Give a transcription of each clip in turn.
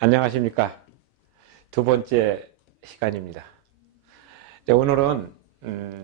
안녕하십니까. 두 번째 시간입니다. 오늘은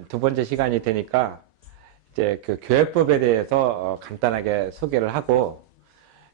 두 번째 시간이 되니까 이제 그 교회법에 대해서 간단하게 소개를 하고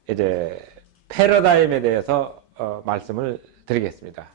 이제 패러다임에 대해서 말씀을 드리겠습니다.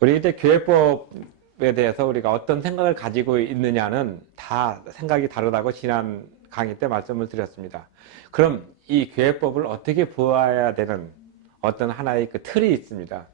우리 이제 교회법에 대해서 우리가 어떤 생각을 가지고 있느냐는 다 생각이 다르다고 지난 강의 때 말씀을 드렸습니다. 그럼 이 교회법을 어떻게 보아야 되는 어떤 하나의 그 틀이 있습니다.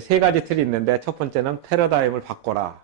세 가지 틀이 있는데 첫 번째는 패러다임을 바꿔라.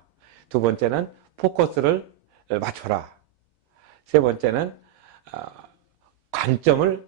두 번째는 포커스를 맞춰라. 세 번째는 관점을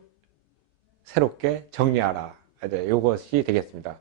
새롭게 정리하라. 이제 이것이 되겠습니다.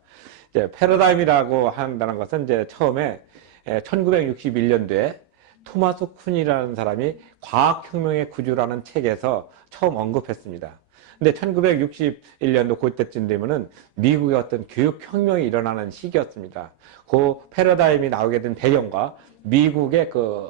이제 패러다임이라고 한다는 것은 이제 처음에 1961년도에 토마스 쿤이라는 사람이 과학혁명의 구조라는 책에서 처음 언급했습니다. 근데 1961년도 그때쯤 되면은 미국의 어떤 교육혁명이 일어나는 시기였습니다. 그 패러다임이 나오게 된 배경과 미국의 그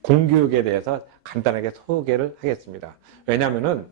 공교육에 대해서 간단하게 소개를 하겠습니다. 왜냐면은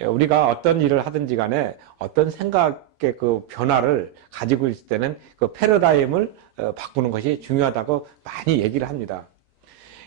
우리가 어떤 일을 하든지 간에 어떤 생각의 그 변화를 가지고 있을 때는 그 패러다임을 바꾸는 것이 중요하다고 많이 얘기를 합니다.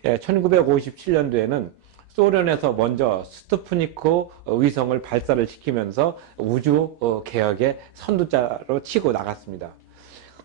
1957년도에는 소련에서 먼저 스푸트니크 위성을 발사를 시키면서 우주 개혁의 선두자로 치고 나갔습니다.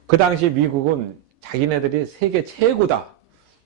그 당시 미국은 자기네들이 세계 최고다.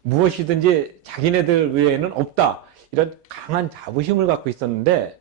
무엇이든지 자기네들 외에는 없다. 이런 강한 자부심을 갖고 있었는데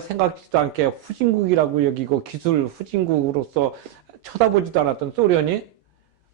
생각지도 않게 후진국이라고 여기고 기술 후진국으로서 쳐다보지도 않았던 소련이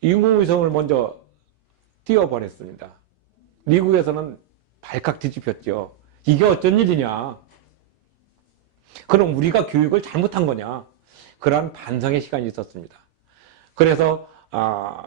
인공위성을 먼저 띄워버렸습니다. 미국에서는 발칵 뒤집혔죠. 이게 어쩐 일이냐. 그럼 우리가 교육을 잘못한 거냐. 그런 반성의 시간이 있었습니다. 그래서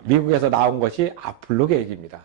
미국에서 나온 것이 아폴로 계획입니다.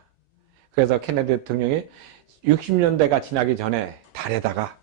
그래서 케네디 대통령이 60년대가 지나기 전에 달에다가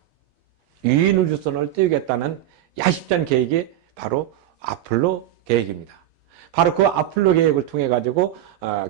유인 우주선을 띄우겠다는 야심찬 계획이 바로 아폴로 계획입니다. 바로 그 아폴로 계획을 통해 가지고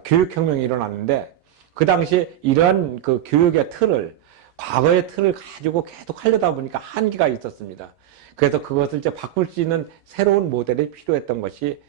교육혁명이 일어났는데 그 당시에 이러한 그 교육의 틀을, 과거의 틀을 가지고 계속 하려다 보니까 한계가 있었습니다. 그래서 그것을 이제 바꿀 수 있는 새로운 모델이 필요했던 것이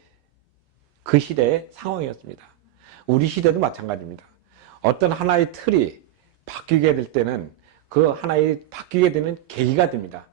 그 시대의 상황이었습니다. 우리 시대도 마찬가지입니다. 어떤 하나의 틀이 바뀌게 될 때는 그 하나의 바뀌게 되는 계기가 됩니다.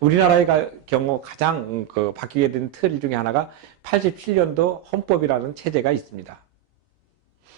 우리나라의 경우 가장 그 바뀌게 된 틀 중에 하나가 87년도 헌법이라는 체제가 있습니다.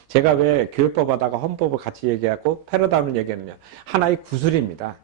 제가 왜 교육법 하다가 헌법을 같이 얘기하고 패러다임을 얘기하느냐. 하나의 구슬입니다.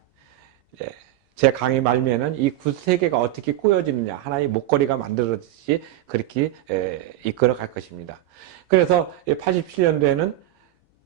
제 강의 말미에는 이 구슬 세 개가 어떻게 꼬여지느냐. 하나의 목걸이가 만들어지듯이 그렇게 이끌어 갈 것입니다. 그래서 87년도에는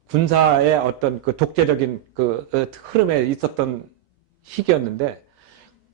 군사의 어떤 그 독재적인 그 흐름에 있었던 시기였는데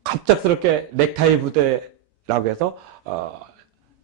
갑작스럽게 넥타이 부대라고 해서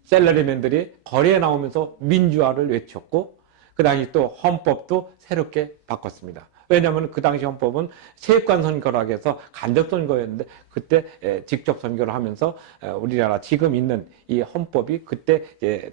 셀러리맨들이 거리에 나오면서 민주화를 외쳤고 그 당시 또 헌법도 새롭게 바꿨습니다. 왜냐하면 그 당시 헌법은 세입관 선거라고 해서 간접 선거였는데 그때 직접 선거를 하면서 우리나라 지금 있는 이 헌법이 그때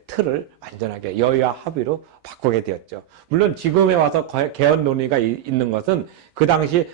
틀을 완전하게 여야 합의로 바꾸게 되었죠. 물론 지금에 와서 개헌 논의가 있는 것은 그 당시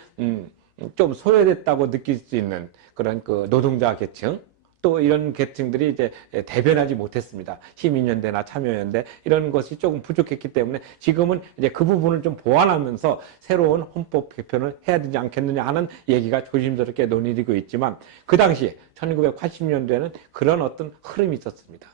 좀 소외됐다고 느낄 수 있는 그런 그 노동자 계층 또 이런 계층들이 이제 대변하지 못했습니다. 시민연대나 참여연대 이런 것이 조금 부족했기 때문에 지금은 이제 그 부분을 좀 보완하면서 새로운 헌법 개편을 해야 되지 않겠느냐 하는 얘기가 조심스럽게 논의되고 있지만 그 당시 1980년대에는 그런 어떤 흐름이 있었습니다.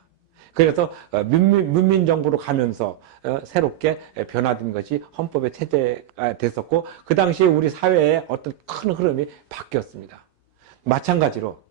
그래서 문민정부로 가면서 새롭게 변화된 것이 헌법의 체제가 됐었고 그 당시에 우리 사회의 어떤 큰 흐름이 바뀌었습니다. 마찬가지로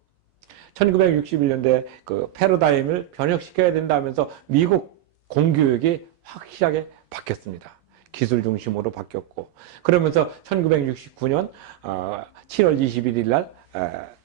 1961년도에 그 패러다임을 변혁시켜야 된다면서 미국 공교육이 확실하게 바뀌었습니다. 기술 중심으로 바뀌었고 그러면서 1969년 7월 21일 날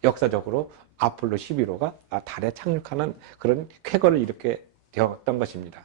역사적으로 아폴로 11호가 달에 착륙하는 그런 쾌거를 이렇게 되었던 것입니다.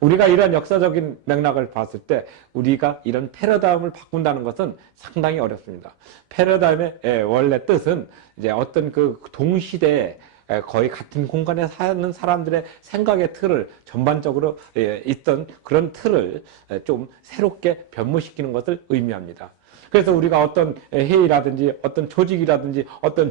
우리가 이런 역사적인 맥락을 봤을 때 우리가 이런 패러다임을 바꾼다는 것은 상당히 어렵습니다. 패러다임의 원래 뜻은 이제 어떤 그 동시대에 거의 같은 공간에 사는 사람들의 생각의 틀을 전반적으로 있던 그런 틀을 좀 새롭게 변모시키는 것을 의미합니다. 그래서 우리가 어떤 회의라든지 어떤 조직이라든지 어떤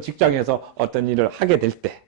직장에서 어떤 일을 하게 될 때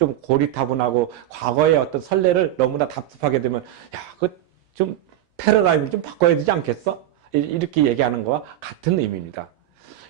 좀 고리타분하고 과거의 어떤 선례를 너무나 답답하게 되면 야, 그 좀 패러다임을 좀 바꿔야 되지 않겠어? 이렇게 얘기하는 거와 같은 의미입니다.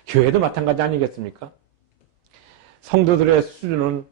교회도 마찬가지 아니겠습니까? 성도들의 수준은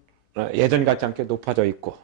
예전 같지 않게 높아져 있고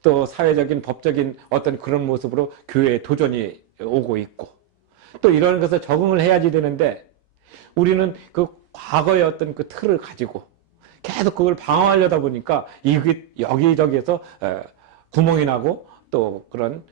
또 사회적인 법적인 어떤 그런 모습으로 교회에 도전이 오고 있고 또 이런 것을 적응을 해야지 되는데 우리는 그 과거의 어떤 그 틀을 가지고 계속 그걸 방어하려다 보니까 이게 여기저기에서 구멍이 나고 또 그런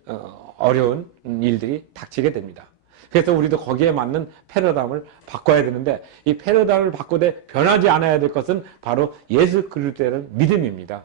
어려운 일들이 닥치게 됩니다. 그래서 우리도 거기에 맞는 패러다임을 바꿔야 되는데 이 패러다임을 바꾸되 변하지 않아야 될 것은 바로 예수 그리스도에 대한 믿음입니다.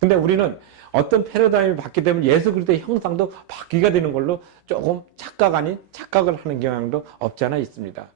근데 우리는 어떤 패러다임이 바뀌게 되면 예수 그리스도의 형상도 바뀌게 되는 걸로 조금 착각 아닌 착각을 하는 경향도 없지 않아 있습니다.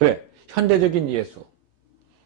왜? 현대적인 예수.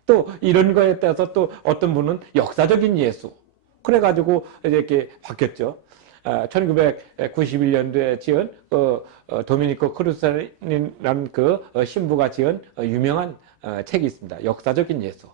또 이런 거에 따라서 또 어떤 분은 역사적인 예수. 그래가지고 이렇게 바뀌었죠. 1991년도에 지은 도미니코 크루스라는 그 신부가 지은 유명한 책이 있습니다. 역사적인 예수.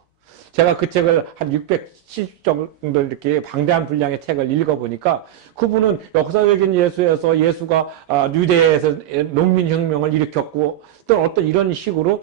제가 그 책을 한 670 정도 이렇게 방대한 분량의 책을 읽어보니까 그분은 역사적인 예수에서 예수가 유대에서 농민혁명을 일으켰고 또 어떤 이런 식으로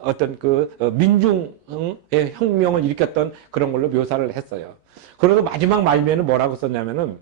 어떤 그 민중의 혁명을 일으켰던 그런 걸로 묘사를 했어요. 그래서 마지막 말미에는 뭐라고 썼냐면은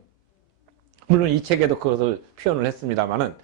물론 이 책에도 그것을 표현을 했습니다만은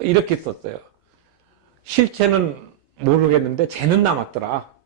이렇게 썼어요. 실체는 모르겠는데 죄는 남았더라.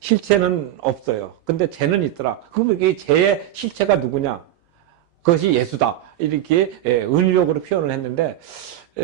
실체는 없어요. 근데 죄는 있더라. 그러면 이 죄의 실체가 누구냐? 그것이 예수다. 이렇게 은유적으로 표현을 했는데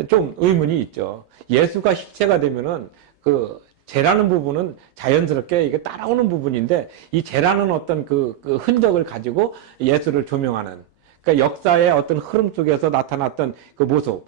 좀 의문이 있죠. 예수가 실체가 되면은 그 죄라는 부분은 자연스럽게 이게 따라오는 부분인데 이 죄라는 어떤 그 흔적을 가지고 예수를 조명하는 그러니까 역사의 어떤 흐름 속에서 나타났던 그 모습,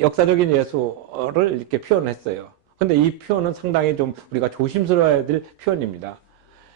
역사적인 예수를 이렇게 표현했어요. 근데 이 표현은 상당히 좀 우리가 조심스러워야 될 표현입니다.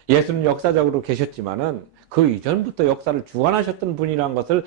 예수는 역사적으로 계셨지만은 그 이전부터 역사를 주관하셨던 분이라는 것을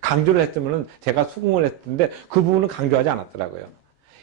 강조를 했으면은 제가 수긍을 했는데 그 부분은 강조하지 않았더라고요.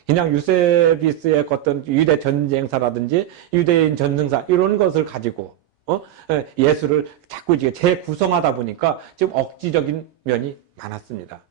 그냥 유세비스의 어떤 유대 전쟁사라든지 유대인 전승사 이런 것을 가지고 예수를 자꾸 이제 재구성하다 보니까 지금 억지적인 면이 많았습니다.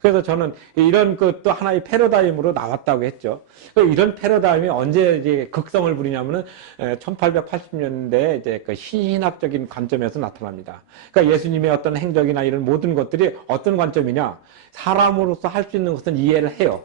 그래서 저는 이런 것도 하나의 패러다임으로 나왔다고 했죠. 이런 패러다임이 언제 이제 극성을 부리냐면은 1880년대에 이제 그 신신학적인 관점에서 나타납니다. 그러니까 예수님의 어떤 행적이나 이런 모든 것들이 어떤 관점이냐? 사람으로서 할 수 있는 것은 이해를 해요.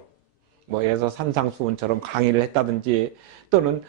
뭐 예를 들어서 산상수훈처럼 강의를 했다든지 또는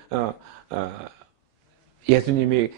예수님이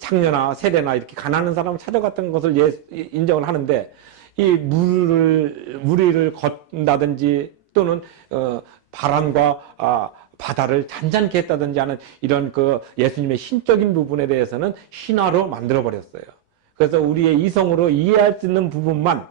창녀나 세례나 이렇게 가난한 사람을 찾아갔던 것을 인정을 하는데 이 무리를 걷는다든지 또는 바람과 바다를 잔잔케 했다든지 하는 이런 그 예수님의 신적인 부분에 대해서는 신화로 만들어 버렸어요. 그래서 우리의 이성으로 이해할 수 있는 부분만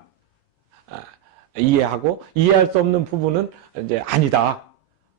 이해하고 이해할 수 없는 부분은 이제 아니다.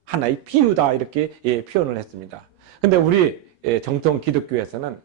하나의 비유다 이렇게 표현을 했습니다. 근데 우리 정통 기독교에서는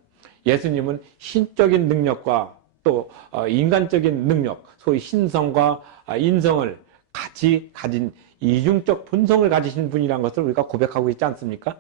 예수님은 신적인 능력과 또 인간적인 능력, 소위 신성과 인성을 같이 가진 이중적 본성을 가지신 분이라는 것을 우리가 고백하고 있지 않습니까?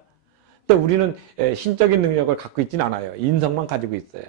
근데 우리는 신적인 능력을 갖고 있지는 않아요. 인성만 가지고 있어요.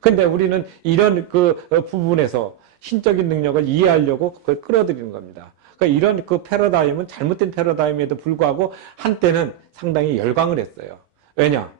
근데 우리는 이런 그 부분에서 신적인 능력을 이해하려고 그걸 끌어들이는 겁니다. 그러니까 이런 그 패러다임은 잘못된 패러다임에도 불구하고 한때는 상당히 열광을 했어요. 왜냐?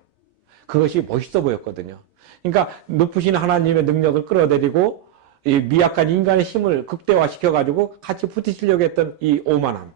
그것이 멋있어 보였거든요. 그러니까 높으신 하나님의 능력을 끌어들이고 이 미약한 인간의 힘을 극대화시켜가지고 같이 부딪히려고 했던 이 오만함.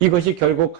이것이 결국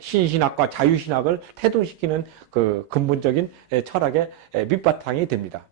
신신학과 자유신학을 태동시키는 그 근본적인 철학의 밑바탕이 됩니다.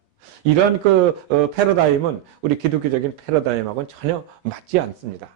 이런 그 패러다임은 우리 기독교적인 패러다임하고는 전혀 맞지 않습니다.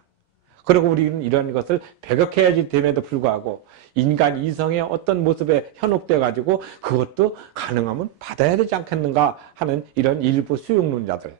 그리고 우리는 이런 것을 배격해야지 됨에도 불구하고 인간 이성의 어떤 모습에 현혹돼 가지고 그것도 가능하면 받아야 되지 않겠는가 하는 이런 일부 수용론자들.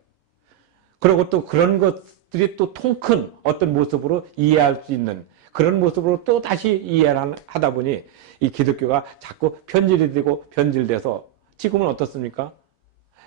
그리고 또 그런 것들이 또 통큰 어떤 모습으로 이해할 수 있는 그런 모습으로 또 다시 이해를 하다 보니 이 기독교가 자꾸 편질이 되고 변질돼서 지금은 어떻습니까?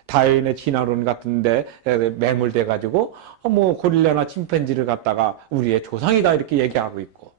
다윈의 진화론 같은데 매몰돼 가지고 뭐 고릴라나 침팬지를 갖다가 우리의 조상이다 이렇게 얘기하고 있고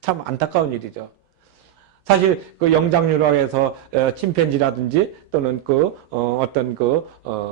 참 안타까운 일이죠. 사실 그 영장류락에서 침팬지라든지 또는 어떤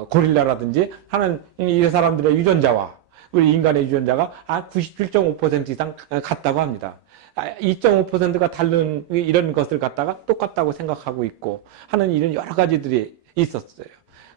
고릴라라든지 하는 이 사람들의 유전자와 우리 인간의 유전자가 97.5% 이상 같다고 합니다. 2.5%가 다른 이런 것을 갖다가 똑같다고 생각하고 있고 하는 이런 여러 가지들이 있었어요.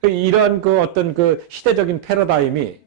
이런 어떤 시대적인 패러다임이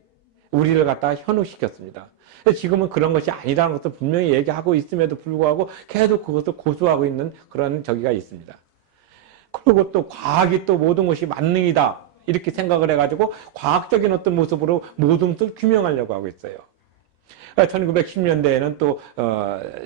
우리를 갖다가 현혹시켰습니다. 지금은 그런 것이 아니라는 것을 분명히 얘기하고 있음에도 불구하고 계속 그것을 고수하고 있는 그런 저기가 있습니다. 그리고 또 과학이 또 모든 것이 만능이다 이렇게 생각을 해가지고 과학적인 어떤 모습으로 모든 것을 규명하려고 하고 있어요. 1910년대에는 또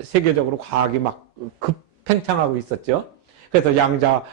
세계적으로 과학이 막 급팽창하고 있었죠. 그래서 양자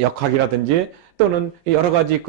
역학이라든지 또는 여러 가지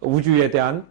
우주에 대한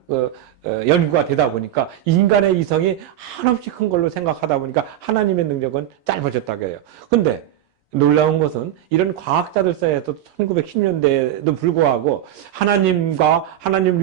연구가 되다 보니까 인간의 이성이 한없이 큰 걸로 생각하다 보니까 하나님의 능력은 짧아졌다고 해요. 근데 놀라운 것은 이런 과학자들 사이에서 1910년대에도 불구하고 하나님을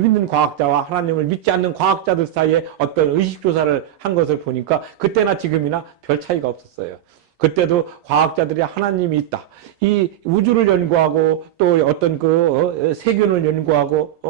믿는 과학자와 하나님을 믿지 않는 과학자들 사이에 어떤 의식조사를 한 것을 보니까 그때나 지금이나 별 차이가 없었어요. 그때도 과학자들이 하나님이 있다. 이 우주를 연구하고 또 어떤 세균을 연구하고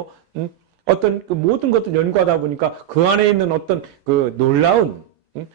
어떤 모든 것들 연구하다 보니까 그 안에 있는 어떤 놀라운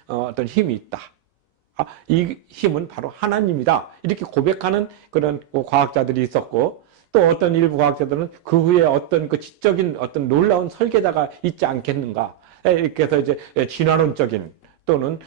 어떤 힘이 있다. 이 힘은 바로 하나님이다. 이렇게 고백하는 그런 과학자들이 있었고 또 어떤 일부 과학자들은 그 후에 어떤 지적인 어떤 놀라운 설계자가 있지 않겠는가. 이렇게 해서 이제 진화론적인 또는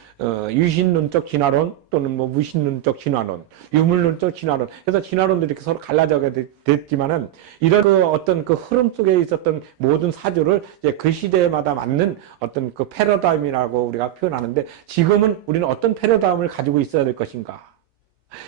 유신론적 진화론 또는 뭐 무신론적 진화론, 유물론적 진화론. 그래서 진화론들이 이렇게 서로 갈라져게 됐지만은 이런 어떤 흐름 속에 있었던 모든 사주를 이제 그 시대마다 맞는 어떤 패러다임이라고 우리가 표현하는데 지금은 우리는 어떤 패러다임을 가지고 있어야 될 것인가?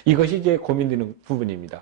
이것이 이제 고민되는 부분입니다.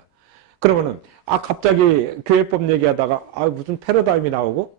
그러면은 갑자기 교회법 얘기하다가 무슨 패러다임이 나오고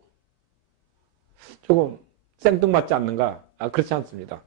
조금 생뚱맞지 않는가? 그렇지 않습니다.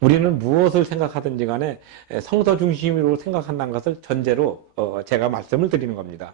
우리는 무엇을 생각하든지 간에 성서 중심으로 생각한다는 것을 전제로 제가 말씀을 드리는 겁니다.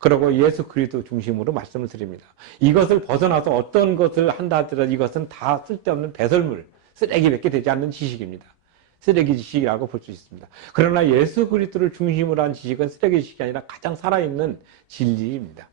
그리고 예수 그리스도 중심으로 말씀을 드립니다. 이것을 벗어나서 어떤 것을 한다 하더라도 이것은 다 쓸데없는 배설물, 쓰레기밖에 되지 않는 지식입니다. 쓰레기 지식이라고 볼 수 있습니다. 그러나 예수 그리스도를 중심으로 한 지식은 쓰레기 지식이 아니라 가장 살아있는 진리입니다.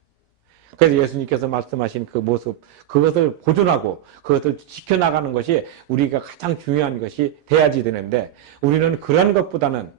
그래서 예수님께서 말씀하신 그 모습, 그것을 보존하고 그것을 지켜나가는 것이 우리가 가장 중요한 것이 돼야지 되는데 우리는 그런 것보다는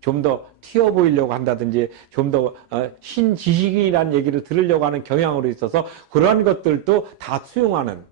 좀 더 튀어 보이려고 한다든지 좀 더 신지식이라는 얘기를 들으려고 하는 경향으로 있어서 그런 것들도 다 수용하는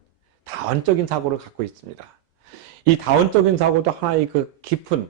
다원적인 사고를 갖고 있습니다. 이 다원적인 사고도 하나의 깊은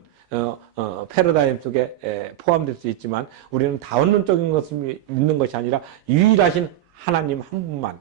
패러다임 속에 포함될 수 있지만 우리는 다원론적인 것을 믿는 것이 아니라 유일하신 하나님 한 분만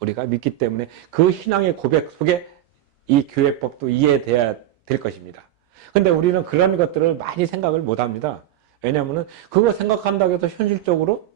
우리가 믿기 때문에 그 신앙의 고백 속에 이 교회법도 이해돼야 될 것입니다. 근데 우리는 그런 것들을 많이 생각을 못 합니다. 왜냐하면 그거 생각한다고 해서 현실적으로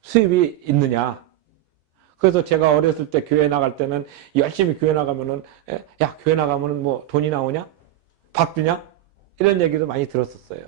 수입이 있느냐. 그래서 제가 어렸을 때 교회 나갈 때는 열심히 교회 나가면은 야, 교회 나가면은 뭐 돈이 나오냐? 밥 주냐? 이런 얘기도 많이 들었었어요.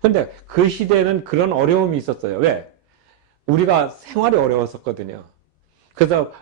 근데 그 시대에는 그런 어려움이 있었어요. 왜? 우리가 생활이 어려웠었거든요. 그래서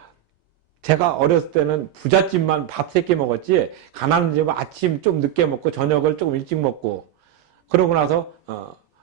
제가 어렸을 때는 부잣집만 밥 3끼 먹었지 가난한 집은 아침 좀 늦게 먹고 저녁을 조금 일찍 먹고 그러고 나서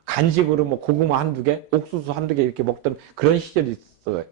간식으로 뭐 고구마 한두 개, 옥수수 한두 개 이렇게 먹던 그런 시절이 있었어요.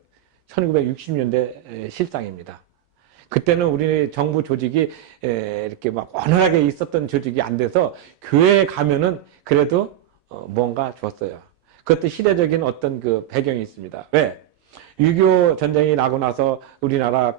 1960년대 실상입니다. 그때는 우리 정부 조직이 이렇게 막 원활하게 있었던 조직이 안 돼서 교회에 가면은 그래도 뭔가 줬어요. 그것도 시대적인 어떤 배경이 있습니다. 왜? 6.25 전쟁이 나고 나서 우리나라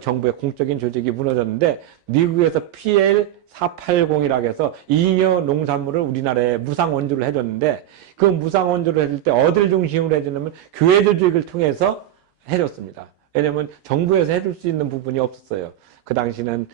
정부의 공적인 조직이 무너졌는데 미국에서 PL480이라고 해서 잉여 농산물을 우리나라에 무상 원조를 해줬는데 그 무상 원조를 해줄 때 어디를 중심으로 해주냐면 교회 조직을 통해서 해줬습니다. 왜냐하면 정부에서 해줄 수 있는 부분이 없었어요. 그 당시는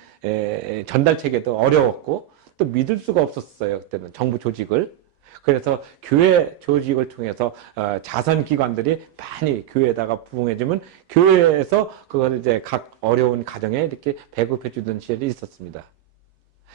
전달 체계도 어려웠고 또 믿을 수가 없었어요. 그때는 정부 조직을. 그래서 교회 조직을 통해서 자선기관들이 많이 교회에다가 부응해주면 교회에서 그걸 이제 각 어려운 가정에 이렇게 배급해 주던 시절이 있었습니다.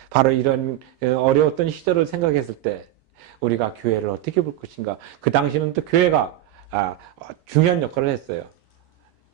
바로 이런 어려웠던 시절을 생각했을 때 우리가 교회를 어떻게 볼 것인가. 그 당시는 또 교회가 중요한 역할을 했어요.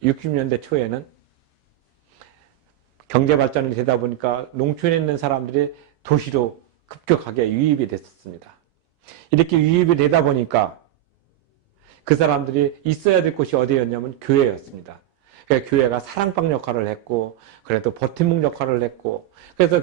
60년대 초에는 경제 발전이 되다 보니까 농촌에 있는 사람들이 도시로 급격하게 유입이 됐었습니다. 이렇게 유입이 되다 보니까 그 사람들이 있어야 될 곳이 어디였냐면 교회였습니다. 그러니까 교회가 사랑방 역할을 했고, 그래도 버팀목 역할을 했고, 그래서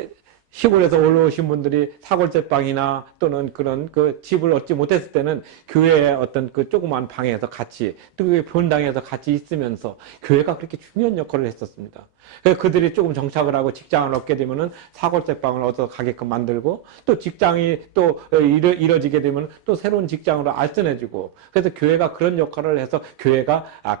시골에서 올라오신 분들이 사골제빵이나 또는 그런 그 집을 얻지 못했을 때는 교회의 어떤 그 조그만 방에서 같이, 또 그 본당에서 같이 있으면서 교회가 그렇게 중요한 역할을 했었습니다. 그래서 그들이 조금 정착을 하고 직장을 얻게 되면은 사골제빵을 얻어 가게끔 만들고, 또 직장이 또 이뤄지게 되면 또 새로운 직장으로 알선해주고, 그래서 교회가 그런 역할을 해서 교회가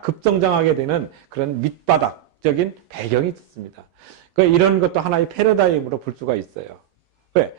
급성장하게 되는 그런 밑바닥적인 배경이 있었습니다. 이런 것도 하나의 패러다임으로 볼 수가 있어요. 왜?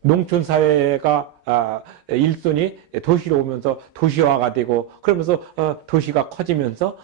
농촌 사회가 일손이 도시로 오면서 도시화가 되고, 그러면서 도시가 커지면서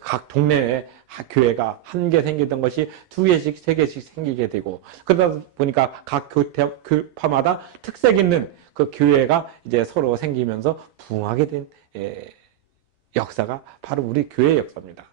각 동네에 교회가 한 개 생기던 것이 두 개씩, 세 개씩 생기게 되고, 그러다 보니까 각 교파마다 특색 있는 그 교회가 이제 서로 생기면서 부흥하게 된 역사가 바로 우리 교회 역사입니다.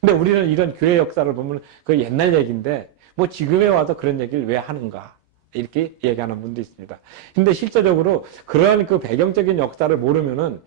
근데 우리는 이런 교회 역사를 보면 그 옛날 얘기인데 뭐 지금에 와서 그런 얘기를 왜 하는가 이렇게 얘기하는 분도 있습니다. 근데 실제적으로 그런 그 배경적인 역사를 모르면은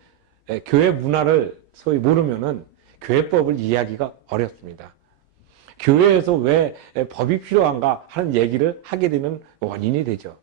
교회 문화를 소위 모르면은 교회법을 이해하기가 어렵습니다. 교회에서 왜 법이 필요한가 하는 얘기를 하게 되는 원인이 되죠.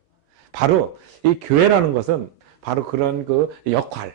바로 이 교회라는 것은 바로 그런 그 역할,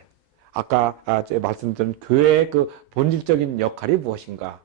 아까 말씀드린 교회의 그 본질적인 역할이 무엇인가?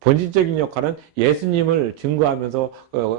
본질적인 역할은 예수님을 증거하면서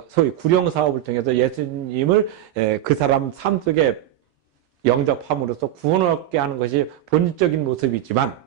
소위 구령사업을 통해서 예수님을 그 사람 삶 속에 영접함으로써 구원을 얻게 하는 것이 본질적인 모습이지만,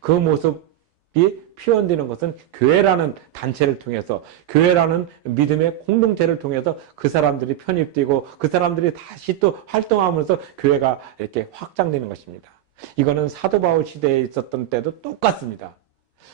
그 모습이 표현되는 것은 교회라는 단체를 통해서, 교회라는 믿음의 공동체를 통해서 그 사람들이 편입되고 그 사람들이 다시 또 활동하면서 교회가 이렇게 확장되는 것입니다. 이거는 사도 바울 시대에 있었던 때도 똑같습니다.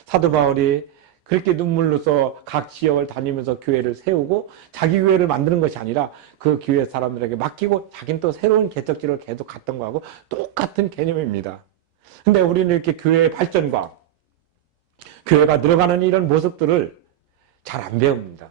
사도 바울이 그렇게 눈물로써 각 지역을 다니면서 교회를 세우고 자기 교회를 만드는 것이 아니라 그 교회 사람들에게 맡기고 자기는 또 새로운 개척지를 계속 갔던 거하고 똑같은 개념입니다. 근데 우리는 이렇게 교회의 발전과 교회가 늘어가는 이런 모습들을 잘 안 배웁니다.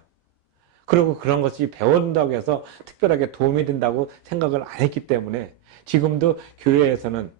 그리고 그런 것이 배운다고 해서 특별하게 도움이 된다고 생각을 안 했기 때문에 지금도 교회에서는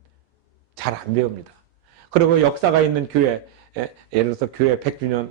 잘 안 배웁니다. 그리고 역사가 있는 교회, 예를 들어서 교회 100주년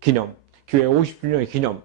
기념, 교회 50주년 기념,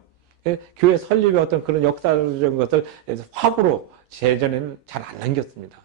교회 설립의 어떤 그런 역사적인 것을 화보로 예전에는 잘 안 남겼습니다.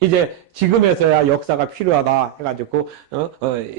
이제 지금에서야 역사가 필요하다 해가지고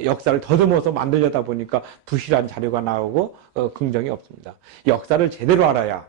역사를 더듬어서 만들려다 보니까 부실한 자료가 나오고 긍정이 없습니다. 역사를 제대로 알아야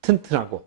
튼튼하고,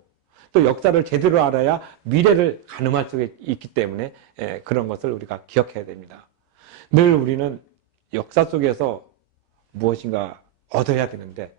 또 역사를 제대로 알아야 미래를 가늠할 수 있기 때문에 그런 것을 우리가 기억해야 됩니다. 늘 우리는 역사 속에서 무엇인가 얻어야 되는데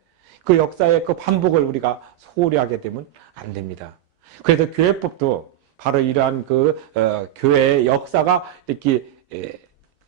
그 역사의 그 반복을 우리가 소홀히 하게 되면 안 됩니다. 그래서 교회법도 바로 이러한 그 교회의 역사가 이렇게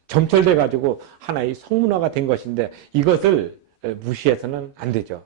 점철돼 가지고 하나의 성문화가 된 것인데 이것을 무시해서는 안 되죠.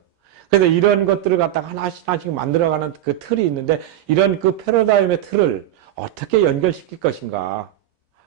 그래서 이런 것들을 갖다가 하나씩 만들어가는 그 틀이 있는데, 이런 그 패러다임의 틀을 어떻게 연결시킬 것인가,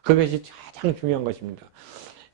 그것이 가장 중요한 것입니다.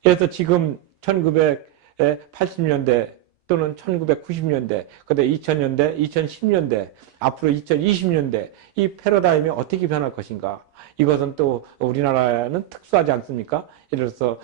그래서 지금 1980년대 또는 1990년대, 그다음에 2000년대, 2010년대, 앞으로 2020년대 이 패러다임이 어떻게 변할 것인가? 이것은 또 우리나라는 특수하지 않습니까? 예를 들어서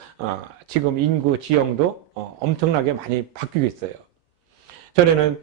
지금 인구 지형도 엄청나게 많이 바뀌고 있어요. 전에는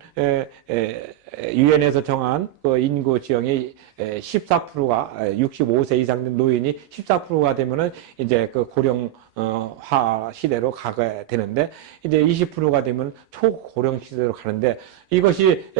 유엔에서 정한 그 인구 지형이 14%가 65세 이상 된 노인이 14%가 되면은 이제 그 고령화 시대로 가게 되는데, 이제 20%가 되면 초고령 시대로 가는데, 이것이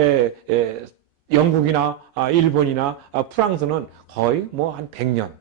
영국이나 일본이나 프랑스는 거의 뭐 한 100년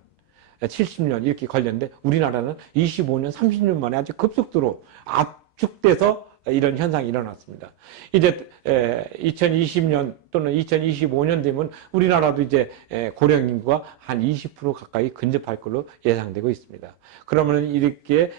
70년 이렇게 걸렸는데, 우리나라는 25년 30년 만에 아주 급속도로 압축돼서 이런 현상이 일어났습니다. 이제 2020년 또는 2025년 되면 우리나라도 이제 고령 인구가 한 20% 가까이 근접할 걸로 예상되고 있습니다. 그러면 이렇게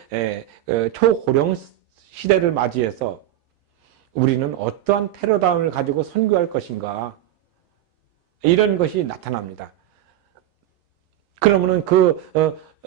초고령 시대를 맞이해서 우리는 어떠한 패러다임을 가지고 선교할 것인가, 이런 것이 나타납니다. 그러면은 그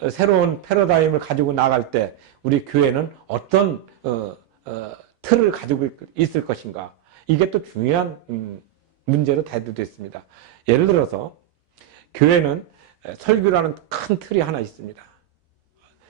새로운 패러다임을 가지고 나갈 때 우리 교회는 어떤 틀을 가지고 있을 것인가, 이게 또 중요한 문제로 대두되어 있습니다. 예를 들어서 교회는 설교라는 큰 틀이 하나 있습니다.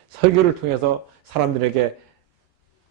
설교를 통해서 사람들에게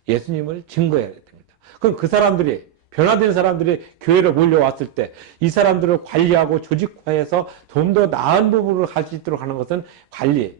예수님을 증거해야 됩니다. 그럼 그 사람들이, 변화된 사람들이 교회로 몰려왔을 때 이 사람들을 관리하고 조직화해서 좀 더 나은 부분으로 갈 수 있도록 하는 것은 관리,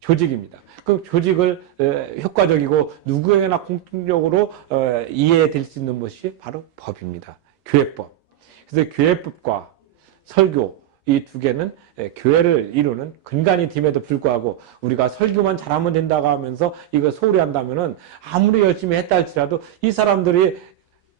조직입니다. 그 조직을 효과적이고 누구에게나 공통적으로 이해될 수 있는 것이 바로 법입니다. 교회법. 그래서 교회법과 설교, 이 두 개는 교회를 이루는 근간이 됨에도 불구하고 우리가 설교만 잘하면 된다고 하면서 이거 소홀히 한다면은 아무리 열심히 했다 할지라도 이 사람들이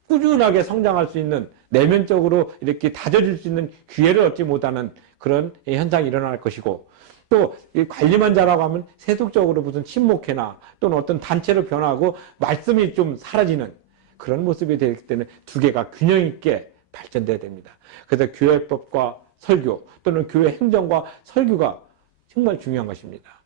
꾸준하게 성장할 수 있는, 내면적으로 이렇게 다져질 수 있는 기회를 얻지 못하는 그런 현상이 일어날 것이고, 또 관리만 잘하고 하면 세속적으로 무슨 친목회나 또는 어떤 단체로 변하고 말씀이 좀 사라지는 그런 모습이 되기 때문에 두 개가 균형 있게 발전돼야 됩니다. 그래서 교회법과 설교 또는 교회 행정과 설교가 정말 중요한 것입니다.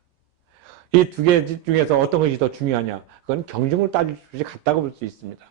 이 두 개 중에서 어떤 것이 더 중요하냐? 그건 경중을 따질 수 없이 같다고 볼 수 있습니다.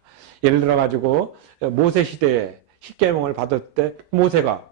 예를 들어 가지고 모세 시대에 십계명을 받을 때 모세가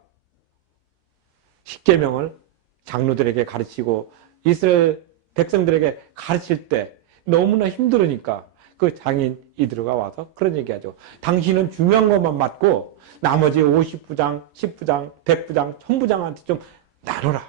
십계명을 장로들에게 가르치고 이스라엘 백성들에게 가르칠 때 너무나 힘들으니까 그 장인 이드로가 와서 그런 얘기하죠. 당신은 중요한 것만 맡고 나머지 50부장, 10부장, 100부장, 1000부장한테 좀 나눠라.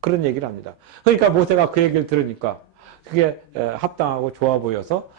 그런 얘기를 합니다. 그러니까 모세가 그 얘기를 들으니까 그게 합당하고 좋아 보여서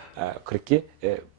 그렇게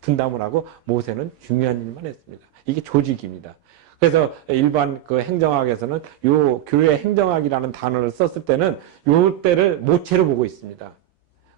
분담을 하고 모세는 중요한 일만 했습니다. 이게 조직입니다. 그래서 일반 그 행정학에서는 요 교회 행정학이라는 단어를 썼을 때는 요 때를 모체로 보고 있습니다.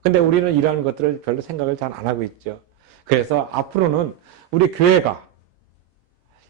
근데 우리는 이러한 것들을 별로 생각을 잘 안 하고 있죠. 그래서 앞으로는 우리 교회가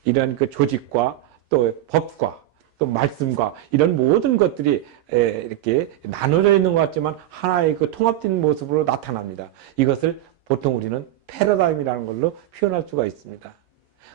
이런 그 조직과 또 법과 또 말씀과 이런 모든 것들이 이렇게 나눠져 있는 것 같지만 하나의 그 통합된 모습으로 나타납니다. 이것을 보통 우리는 패러다임이라는 걸로 표현할 수가 있습니다.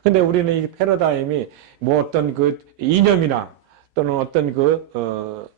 근데 우리는 이 패러다임이 뭐 어떤 그 이념이나 또는 어떤 그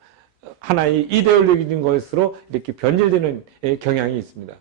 하나의 이데올로기적인 것으로 이렇게 변질되는 경향이 있습니다.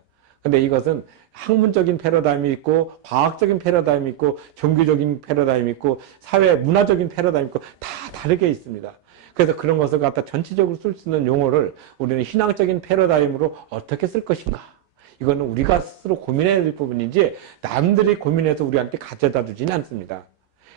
근데 이것은 학문적인 패러다임이 있고 과학적인 패러다임이 있고 종교적인 패러다임이 있고 사회 문화적인 패러다임이 있고 다 다르게 있습니다. 그래서 그런 것을 갖다 전체적으로 쓸 수 있는 용어를 우리는 신앙적인 패러다임으로 어떻게 쓸 것인가, 이거는 우리가 스스로 고민해야 될 부분이지 남들이 고민해서 우리한테 가져다 주지는 않습니다.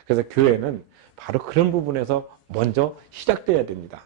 그래서 교회는 바로 그런 부분에서 먼저 시작돼야 됩니다.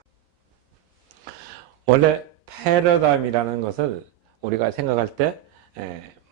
원래 패러다임이라는 것을 우리가 생각할 때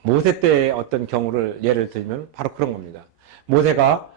모세 때의 어떤 경우를 예를 들면 바로 그런 겁니다. 모세가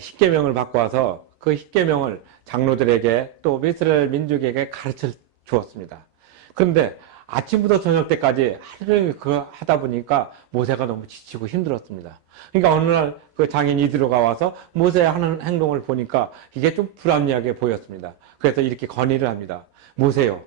십계명을 받고 와서 그 십계명을 장로들에게 또 이스라엘 민족에게 가르쳐 주었습니다. 그런데 아침부터 저녁 때까지 하루 종일 그거 하다 보니까 모세가 너무 지치고 힘들었습니다. 그러니까 어느 날 그 장인 이드로가 와서 모세 하는 행동을 보니까 이게 좀 불합리하게 보였습니다. 그래서 이렇게 건의를 합니다. 모세요,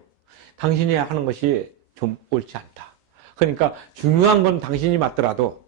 당신이 하는 것이 좀 옳지 않다. 그러니까 중요한 건 당신이 맡더라도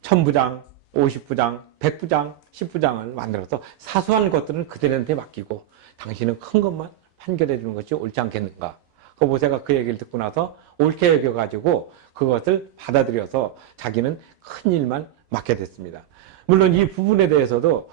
1000부장, 50부장, 100부장, 10부장을 만들어서 사소한 것들은 그들한테 맡기고 당신은 큰 것만 판결해 주는 것이 옳지 않겠는가. 그 모세가 그 얘기를 듣고 나서 옳게 여겨가지고 그것을 받아들여서 자기는 큰 일만 맡게 됐습니다. 물론 이 부분에 대해서도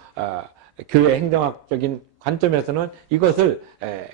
교회 행정학적인 관점에서는 이것을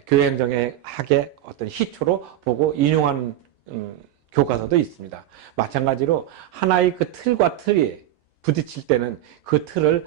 교회 행정학의 어떤 시초로 보고 인용하는 교과서도 있습니다. 마찬가지로 하나의 그 틀과 틀이 부딪힐 때는 그 틀을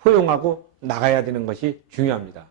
포용하고 나가야 되는 것이 중요합니다.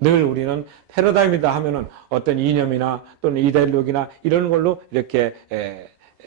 늘 우리는 패러다임이다 하면은 어떤 이념이나 또는 이데올로기나 이런 걸로 이렇게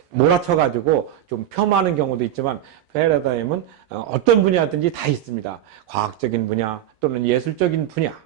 몰아쳐가지고 좀 폄하하는 경우도 있지만 패러다임은 어떤 분야든지 다 있습니다. 과학적인 분야 또는 예술적인 분야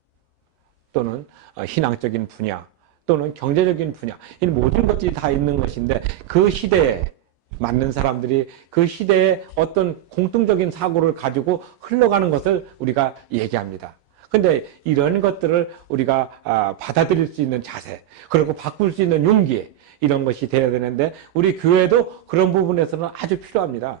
또는 신앙적인 분야 또는 경제적인 분야, 이 모든 것들이 다 있는 것인데 그 시대에 맞는 사람들이 그 시대에 어떤 공통적인 사고를 가지고 흘러가는 것을 우리가 얘기합니다. 근데 이런 것들을 우리가 받아들일 수 있는 자세, 그리고 바꿀 수 있는 용기, 이런 것이 돼야 되는데 우리 교회도 그런 부분에서는 아주 필요합니다.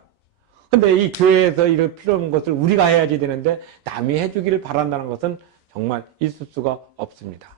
근데 이 교회에서 이런 필요한 것을 우리가 해야지 되는데 남이 해주기를 바란다는 것은 정말 있을 수가 없습니다.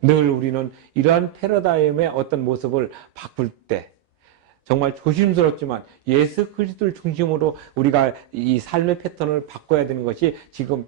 늘 우리는 이러한 패러다임의 어떤 모습을 바꿀 때 정말 조심스럽지만 예수 그리스도를 중심으로 우리가 이 삶의 패턴을 바꿔야 되는 것이 지금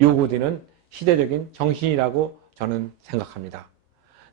요구되는 시대적인 정신이라고 저는 생각합니다.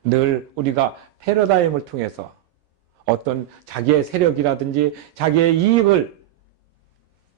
늘 우리가 패러다임을 통해서 어떤 자기의 세력이라든지 자기의 이익을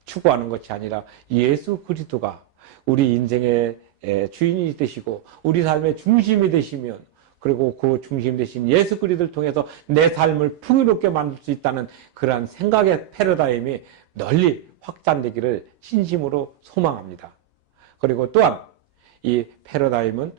추구하는 것이 아니라 예수 그리스도가 우리 인생의 주인이 되시고 우리 삶의 중심이 되시면, 그리고 그 중심 되신 예수 그리스도를 통해서 내 삶을 풍요롭게 만들 수 있다는 그러한 생각의 패러다임이 널리 확산되기를 진심으로 소망합니다. 그리고 또한 이 패러다임은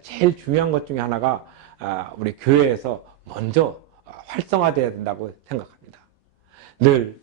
제일 중요한 것 중에 하나가 우리 교회에서 먼저 활성화되어야 된다고 생각합니다. 늘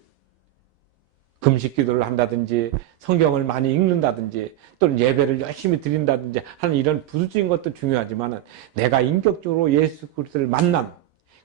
금식 기도를 한다든지 성경을 많이 읽는다든지 또는 예배를 열심히 드린다든지 하는 이런 부수적인 것도 중요하지만 내가 인격적으로 예수 그리스도를 만난,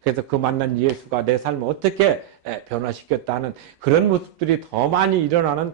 그래서 그 만난 예수가 내 삶을 어떻게 변화시켰다 하는 그런 모습들이 더 많이 일어나는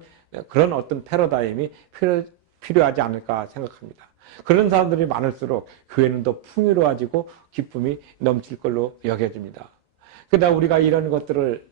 그런 어떤 패러다임이 필요하지 않을까 생각합니다. 그런 사람들이 많을수록 교회는 더 풍요로워지고 기쁨이 넘칠 걸로 여겨집니다. 그러다 우리가 이런 것들을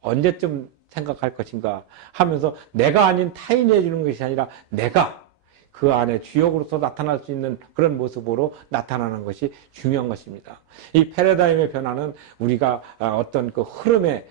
언제쯤 생각할 것인가 하면서 내가 아닌 타인이 해주는 것이 아니라 내가 그 안에 주역으로서 나타날 수 있는 그런 모습으로 나타나는 것이 중요한 것입니다. 이 패러다임의 변화는 우리가 어떤 그 흐름에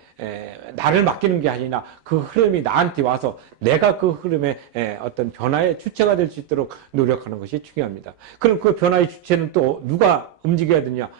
나를 맡기는 게 아니라 그 흐름이 나한테 와서 내가 그 흐름의 어떤 변화의 주체가 될 수 있도록 노력하는 것이 중요합니다. 그럼 그 변화의 주체는 또 누가 움직여야 되냐?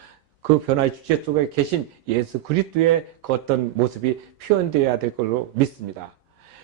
그 변화의 주체 속에 계신 예수 그리스도의 그 어떤 모습이 표현되어야 될 걸로 믿습니다.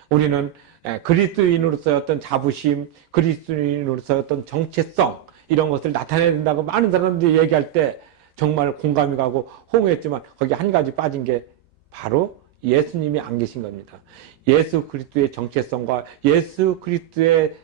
우리는 그리스도인으로서의 어떤 자부심, 그리스도인으로서의 어떤 정체성, 이런 것을 나타내야 된다고 많은 사람들이 얘기할 때 정말 공감이 가고 호응했지만 거기 한 가지 빠진 게 바로 예수님이 안 계신 겁니다. 예수 그리스도의 정체성과 예수 그리스도의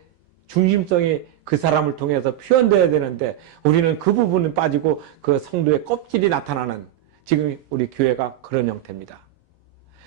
중심성이 그 사람을 통해서 표현되어야 되는데 우리는 그 부분은 빠지고 그 성도의 껍질이 나타나는 지금 우리 교회가 그런 형태입니다.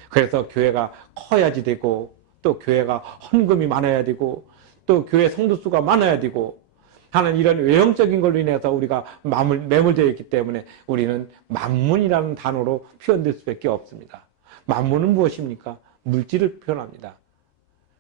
그래서 교회가 커야지 되고 또 교회가 헌금이 많아야 되고 또 교회 성도 수가 많아야 되고 하는 이런 외형적인 걸로 인해서 우리가 매몰되어 있기 때문에 우리는 만문이라는 단어로 표현될 수밖에 없습니다. 만문은 무엇입니까? 물질을 표현합니다.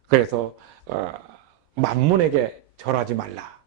그래서 만문에게 절하지 말라.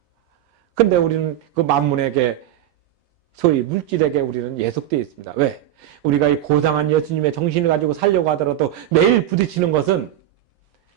근데 우리는 그 만문에게, 소위 물질에게 우리는 예속되어 있습니다. 왜? 우리가 이 고상한 예수님의 정신을 가지고 살려고 하더라도 매일 부딪히는 것은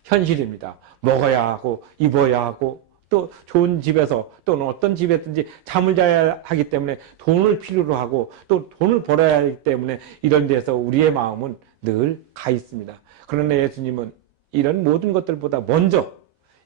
현실입니다. 먹어야 하고 입어야 하고 또 좋은 집에서 또는 어떤 집에든지 잠을 자야 하기 때문에 돈을 필요로 하고 또 돈을 벌어야 하기 때문에 이런 데서 우리의 마음은 늘 가 있습니다. 그러나 예수님은 이런 모든 것들보다 먼저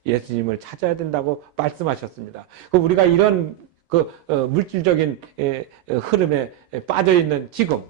예수님을 찾아야 된다고 말씀하셨습니다. 우리가 이런 물질적인 흐름에 빠져 있는 지금,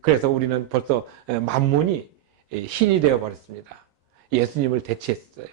그래서 우리는 벌써 만문이 신이 되어 버렸습니다. 예수님을 대체했어요.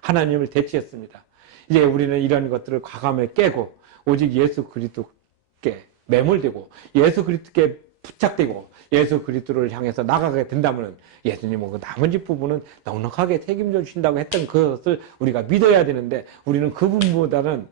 하나님을 대체했습니다. 이제 우리는 이런 것들을 과감하게 깨고 오직 예수 그리스도께 매몰되고 예수 그리스도께 부착되고 예수 그리스도를 향해서 나가게 된다면 예수님은 그 나머지 부분은 넉넉하게 책임져 주신다고 했던 그것을 우리가 믿어야 되는데 우리는 그 부분보다는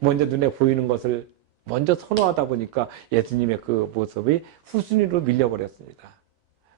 먼저 눈에 보이는 것을 먼저 선호하다 보니까 예수님의 그 모습이 후순위로 밀려버렸습니다.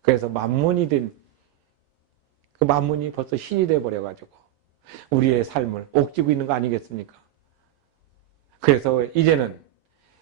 그래서 만문이 된 그 만문이 벌써 신이 돼버려가지고 우리의 삶을 옥죄고 있는 거 아니겠습니까? 그래서 이제는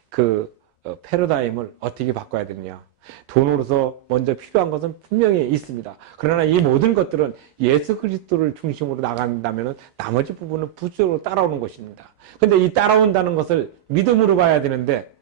그 패러다임을 어떻게 바꿔야 되느냐? 돈으로서 먼저 필요한 것은 분명히 있습니다. 그러나 이 모든 것들은 예수 그리스도를 중심으로 나간다면 나머지 부분은 부수적으로 따라오는 것입니다. 근데 이 따라온다는 것을 믿음으로 봐야 되는데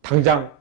당장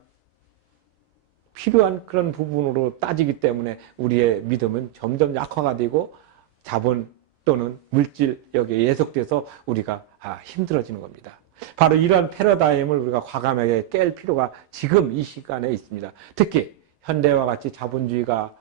필요한 그런 부분으로 따지기 때문에 우리의 믿음은 점점 약화가 되고 자본 또는 물질 여기에 예속돼서 우리가 힘들어지는 겁니다. 바로 이러한 패러다임을 우리가 과감하게 깰 필요가 지금 이 시간에 있습니다. 특히 현대와 같이 자본주의가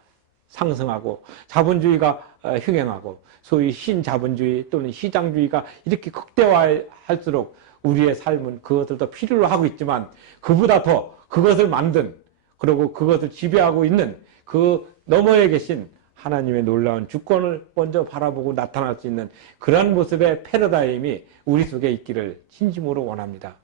상승하고 자본주의가 흥행하고 소위 신자본주의 또는 시장주의가 이렇게 극대화할수록 우리의 삶은 그것을 더 필요로 하고 있지만 그보다 더 그것을 만든 그리고 그것을 지배하고 있는 그 너머에 계신 하나님의 놀라운 주권을 먼저 바라보고 나타날 수 있는 그런 모습의 패러다임이 우리 속에 있기를 진심으로 원합니다.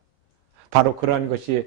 바로 그러한 것이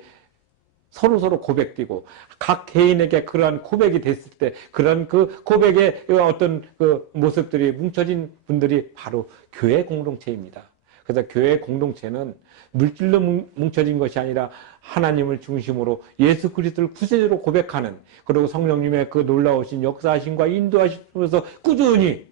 서로서로 고백되고 각 개인에게 그러한 고백이 됐을 때 그런 그 고백의 어떤 그 모습들이 뭉쳐진 분들이 바로 교회 공동체입니다. 그래서 교회 공동체는 물질로 뭉쳐진 것이 아니라 하나님을 중심으로 예수 그리스도를 구세주로 고백하는, 그리고 성령님의 그 놀라우신 역사하심과 인도하심에서 꾸준히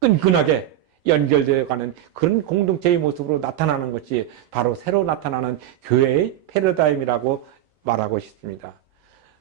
끈끈하게 연결되어 가는 그런 공동체의 모습으로 나타나는 것이 바로 새로 나타나는 교회의 패러다임이라고 말하고 싶습니다.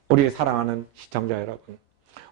우리 사랑하는 시청자 여러분,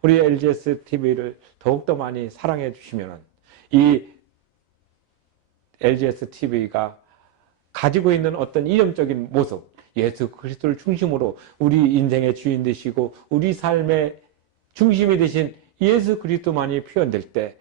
우리 LGS TV를 더욱더 많이 사랑해 주시면 이 LGS TV가 가지고 있는 어떤 이념적인 모습, 예수 그리스도를 중심으로 우리 인생의 주인 되시고 우리 삶의 중심이 되신 예수 그리스도만이 표현될 때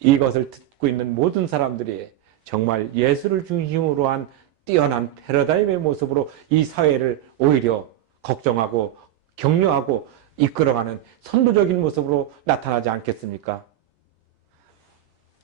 이것을 듣고 있는 모든 사람들이 정말 예수를 중심으로 한 뛰어난 패러다임의 모습으로 이 사회를 오히려 걱정하고 격려하고 이끌어가는 선도적인 모습으로 나타나지 않겠습니까?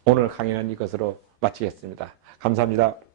오늘 강의는 이것으로 마치겠습니다. 감사합니다.